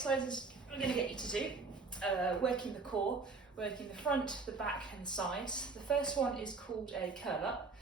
exercises I'm going to get you to do, working the core, working the front, the back and the sides. The first one is called a curl up,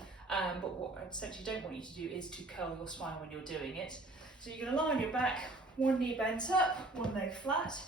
but what I essentially don't want you to do is to curl your spine when you're doing it. So you're going to lie on your back, one knee bent up, one leg flat.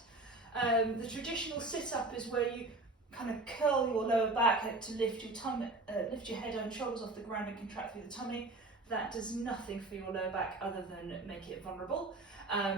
The traditional sit-up is where you kind of curl your lower back to lift your tummy, lift your head and shoulders off the ground and contract through the tummy. That does nothing for your lower back other than make it vulnerable.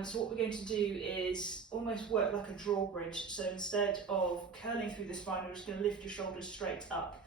So what we're going to do is almost work like a drawbridge. So instead of curling through the spine, we're just going to lift your shoulders straight up.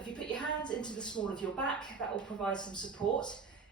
If you put your hands into the small of your back, that will provide some support.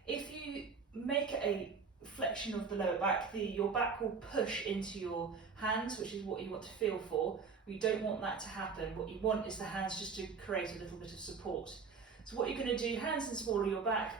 If you make a flexion of the lower back, your back will push into your hands, which is what you want to feel for. We don't want that to happen. What you want is the hands just to create a little bit of support. So what you're going to do, hands in the small of your back,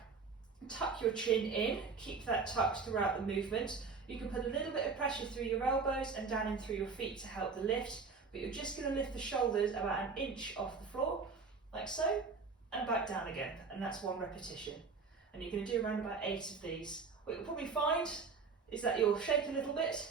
tuck your chin in, keep that tucked throughout the movement. You can put a little bit of pressure through your elbows and down in through your feet to help the lift, but you're just going to lift the shoulders about an inch off the floor, like so, and back down again, and that's one repetition. And you're going to do around about 8 of these. What you'll probably find is that you'll shake a little bit.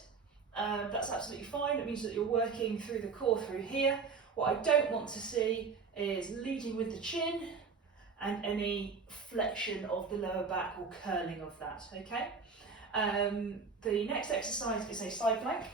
That's absolutely fine. It means that you're working through the core through here. What I don't want to see is leading with the chin and any flexion of the lower back or curling of that, okay? The next exercise is a side plank.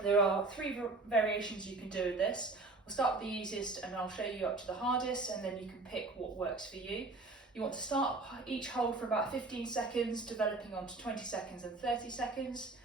There are 3 variations you can do with this. We'll start with the easiest and I'll show you up to the hardest, and then you can pick what works for you. You want to start each hold for about 15 seconds, developing onto 20 seconds and 30 seconds.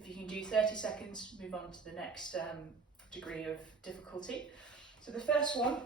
If you can do 30 seconds, move on to the next degree of difficulty. So the first one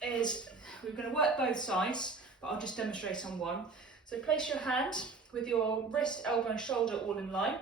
is, we're going to work both sides, but I'll just demonstrate on one. So place your hand with your wrist, elbow and shoulder all in line.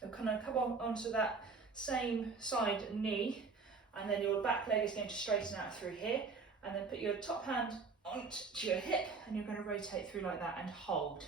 You'll kind of come onto that same side knee, and then your back leg is going to straighten out through here, and then put your top hand onto your hip and you're going to rotate through like that and hold.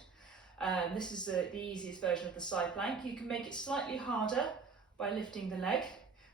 This is the easiest version of the side plank. You can make it slightly harder by lifting the leg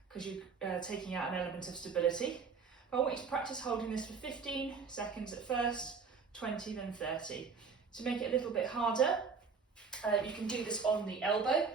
because you're taking out an element of stability. But I want you to practice holding this for 15 seconds at first, 20, then 30. To make it a little bit harder, you can do this on the elbow,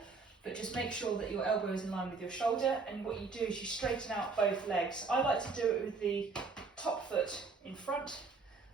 but just make sure that your elbow is in line with your shoulder, and what you do is you straighten out both legs. I like to do it with the top foot in front,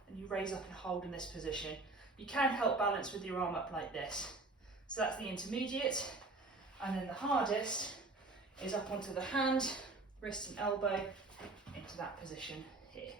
and you raise up and hold in this position. You can help balance with your arm up like this. So that's the intermediate, and then the hardest is up onto the hand, wrist and elbow, into that position here.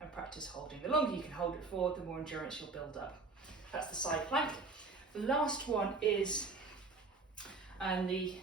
And practice holding. The longer you can hold it for, the more endurance you'll build up. That's the side plank. The last one is, they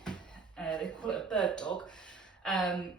call it a bird dog.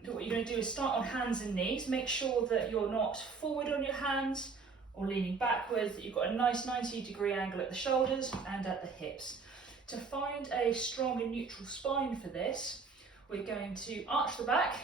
What you're going to do is start on hands and knees. Make sure that you're not forward on your hands or leaning backwards, that you've got a nice 90-degree angle at the shoulders and at the hips. To find a strong and neutral spine for this, we're going to arch the back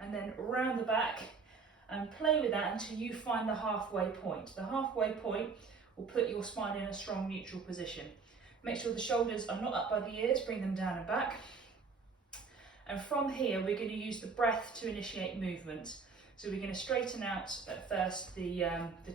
and then round the back and play with that until you find the halfway point. The halfway point will put your spine in a strong neutral position. Make sure the shoulders are not up by the ears, bring them down and back. And from here, we're going to use the breath to initiate movement. So we're going to straighten out at first the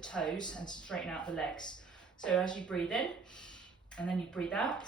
toes and straighten out the legs. So as you breathe in and then you breathe out,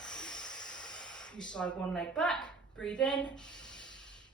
you slide one leg back, breathe in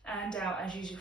and out as you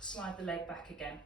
slide the leg back again.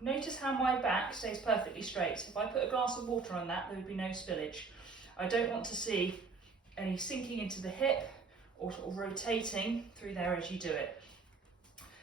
Notice how my back stays perfectly straight. If I put a glass of water on that, there would be no spillage. I don't want to see any sinking into the hip or sort of rotating through there as you do it.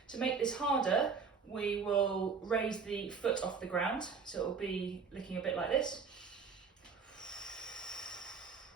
To make this harder, we will raise the foot off the ground, so it will be looking a bit like this.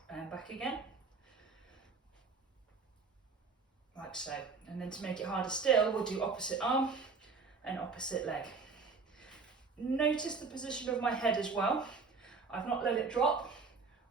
And back again. Like so. And then to make it harder still, we'll do opposite arm and opposite leg. Notice the position of my head as well. I've not let it drop.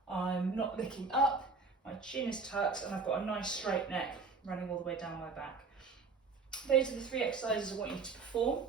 I'm not looking up. My chin is tucked and I've got a nice straight neck running all the way down my back. Those are the 3 exercises I want you to perform.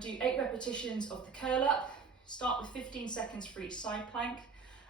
Do 8 repetitions of the curl up. Start with 15 seconds for each side plank.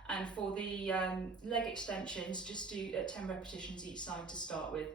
And for the leg extensions, just do 10 repetitions each side to start with.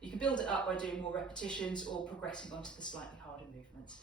You can build it up by doing more repetitions or progressing onto the slightly harder movements.